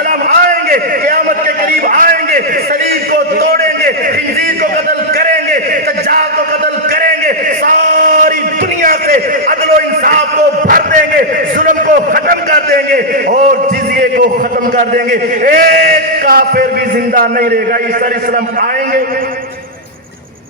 السلام آئیں گے، قیامت کے قریب آئیں گے، صلیب کو توڑیں گے، خنزیر کو قتل کریں گے، دجال کو قتل کریں گے، ساری دنیا سے عدل و انصاف کو بھر دیں گے، ظلم کو ختم کر دیں گے اور جزیے کو ختم کر دیں گے۔ ایک کافر بھی زندہ نہیں رہے گا۔ عیسیٰ علیہ السلام آئیں گے،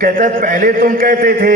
کہتا ہے پہلے تم کہتے تھے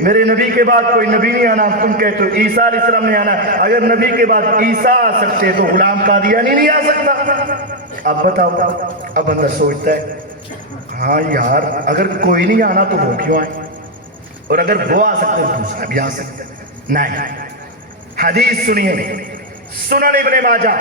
میرے نبی کے بعد کوئی نبی نہیں آنا، تم کہتے ہو عیسیٰ علیہ السلام نہیں آنا، اگر نبی کے بعد عیسیٰ آ سکتے تو غلام قادیانی نہیں آ سکتا؟ اب بتاؤ، اب بندہ سوچتا ہے ہاں یار اگر کوئی نہیں آنا تو وہ کیوں آئے، اور اگر وہ آ سکتے تو دوسرا بھی آ سکتا ہے۔ نہیں، حدیث سنیے، سنن ابن ماجہ،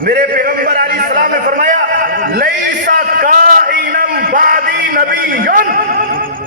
میرے پیغمبر علیہ السلام نے فرمایا لیسا کائنم بعدی نبیٌ،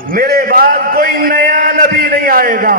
میرے بعد کوئی نیا نبی نہیں آئے گا۔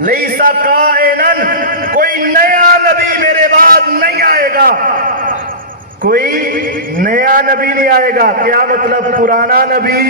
لیسا کائنن، کوئی نیا نبی میرے بعد نہیں آئے گا، کوئی نیا نبی نہیں آئے گا۔ کیا مطلب؟ پرانا نبی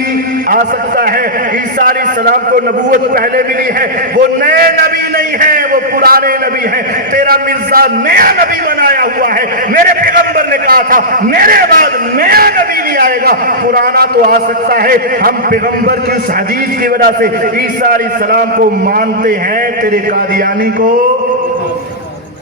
آ سکتا ہے، عیسیٰ علیہ السلام کو نبوت پہلے ملی ہے، وہ نئے نبی نہیں ہیں، وہ پرانے نبی ہیں۔ تیرا مرزا نیا نبی بنایا ہوا ہے، میرے پیغمبر نے کہا تھا میرے بعد نیا نبی نہیں آئے گا، پرانا تو آ سکتا ہے۔ ہم پیغمبر کی اس حدیث کی وجہ سے عیسیٰ علیہ السلام کو مانتے ہیں، تیرے قادیانی کو۔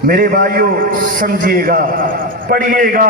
میرے بھائیوں سمجھیے گا، پڑھیے گا،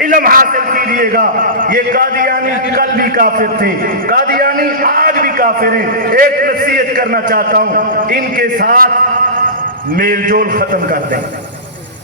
علم حاصل کیجیے گا۔ یہ قادیانی کل بھی کافر تھے، قادیانی آج بھی کافر ہیں۔ ایک نصیحت کرنا چاہتا ہوں، ان کے ساتھ میل جول ختم کر دیں،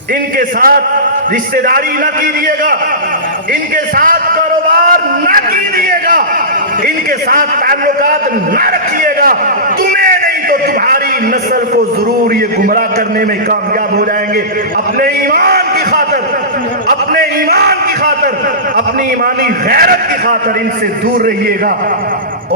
ان کے ساتھ رشتہ داری نہ کیجیے گا، ان کے ساتھ کاروبار نہ کیجیے گا، ان کے ساتھ تعلقات نہ رکھیے گا۔ تمہیں نہیں تو تمہاری نسل کو ضرور یہ گمراہ کرنے میں کامیاب ہو جائیں گے۔ اپنے ایمان کی خاطر، اپنے ایمان کی خاطر، اپنی ایمانی غیرت کی خاطر ان سے دور رہیے گا۔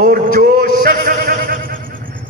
اور جو شخص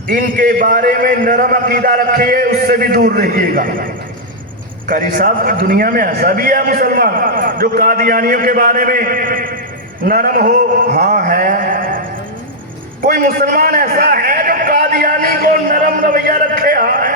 ان کے بارے میں نرم عقیدہ رکھے اس سے بھی دور رہیے گا۔ قاری صاحب دنیا میں ایسا بھی ہے مسلمان جو قادیانیوں کے بارے میں نرم ہو؟ ہاں ہے، کوئی مسلمان ایسا ہے جو قادیانی کو نرم رویہ رکھے؟ ہاں ہے۔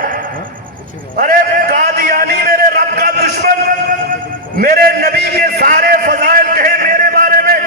ارے قادیانی میرے رب کا دشمن، میرے نبی کے سارے فضائل کہے میرے بارے میں،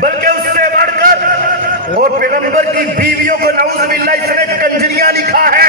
بلکہ اس سے بڑھ کر، اور پیغمبر کی بیویوں کو نعوذ باللہ اس نے کنجریاں لکھا ہے۔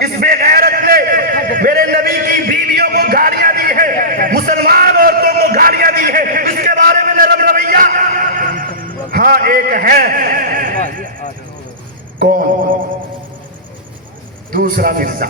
اس بے غیرت نے میرے نبی کی بیویوں کو گالیاں دی ہے، مسلمان عورتوں کو گالیاں دی ہے، اس کے بارے میں نرم رویہ؟ ہاں ایک ہے۔ کون؟ دوسرا مرزا،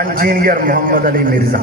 انجینئر محمد علی مرزا۔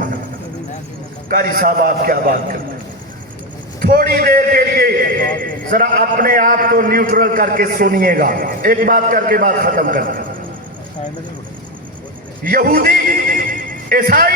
قاری صاحب آپ کیا بات کرتے ہیں؟ تھوڑی دیر کے لیے ذرا اپنے آپ کو نیوٹرل کر کے سنیے گا، ایک بات کر کے بات ختم کرتے ہیں۔ یہودی، عیسائی،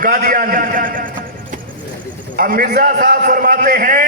قادیانی۔ اب مرزا صاحب فرماتے ہیں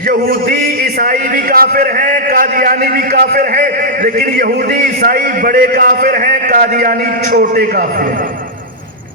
یہودی عیسائی بھی کافر ہیں، قادیانی بھی کافر ہیں، لیکن یہودی عیسائی بڑے کافر ہیں، قادیانی چھوٹے کافر ہیں۔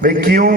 بھئی کیوں؟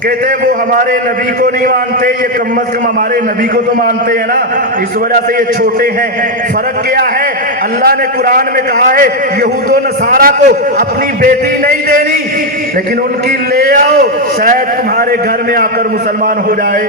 کہتے ہیں وہ ہمارے نبی کو نہیں مانتے، یہ کم از کم ہمارے نبی کو تو مانتے ہیں نا، اس وجہ سے یہ چھوٹے ہیں۔ فرق کیا ہے؟ اللہ نے قرآن میں کہا ہے یہود و نصارہ کو اپنی بیٹی نہیں دینی، لیکن ان کی لے آؤ، شاید تمہارے گھر میں آ کر مسلمان ہو جائے۔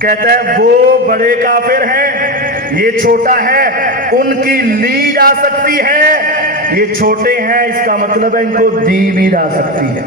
کہتا ہے وہ بڑے کافر ہیں، یہ چھوٹا ہے، ان کی لی جا سکتی ہے، یہ چھوٹے ہیں، اس کا مطلب ہے ان کو دی بھی جا سکتی ہے۔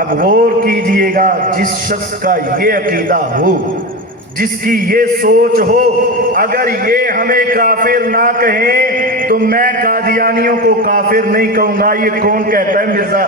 اب غور کیجئے گا، جس شخص کا یہ عقیدہ ہو، جس کی یہ سوچ ہو، اگر یہ ہمیں کافر نہ کہیں تو میں قادیانیوں کو کافر نہیں کہوں گا۔ یہ کون کہتا ہے؟ مرزا،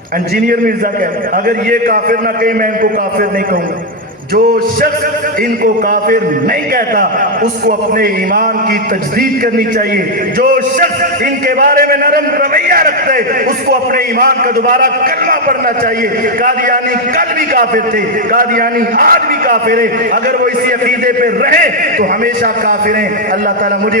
انجینئر مرزا کہتا ہے اگر یہ کافر نہ کہیں میں ان کو کافر نہیں کہوں گا۔ جو شخص ان کو کافر نہیں کہتا اس کو اپنے ایمان کی تجدید کرنی چاہیے۔ جو شخص ان کے بارے میں نرم رویہ رکھتا ہے اس کو اپنے ایمان کا دوبارہ کلمہ پڑھنا چاہیے۔ قادیانی کل بھی کافر تھے، قادیانی آج بھی کافر ہیں، اگر وہ اسی عقیدے پہ رہے تو ہمیشہ کافر ہیں۔ اللہ تعالیٰ مجھے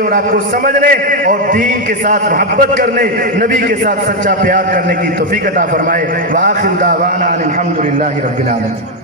اور آپ کو سمجھنے اور دین کے ساتھ محبت کرنے، نبی کے ساتھ سچا پیار کرنے کی توفیق عطا فرمائے۔ وآخر دعوانا الحمدللہ رب العالمین۔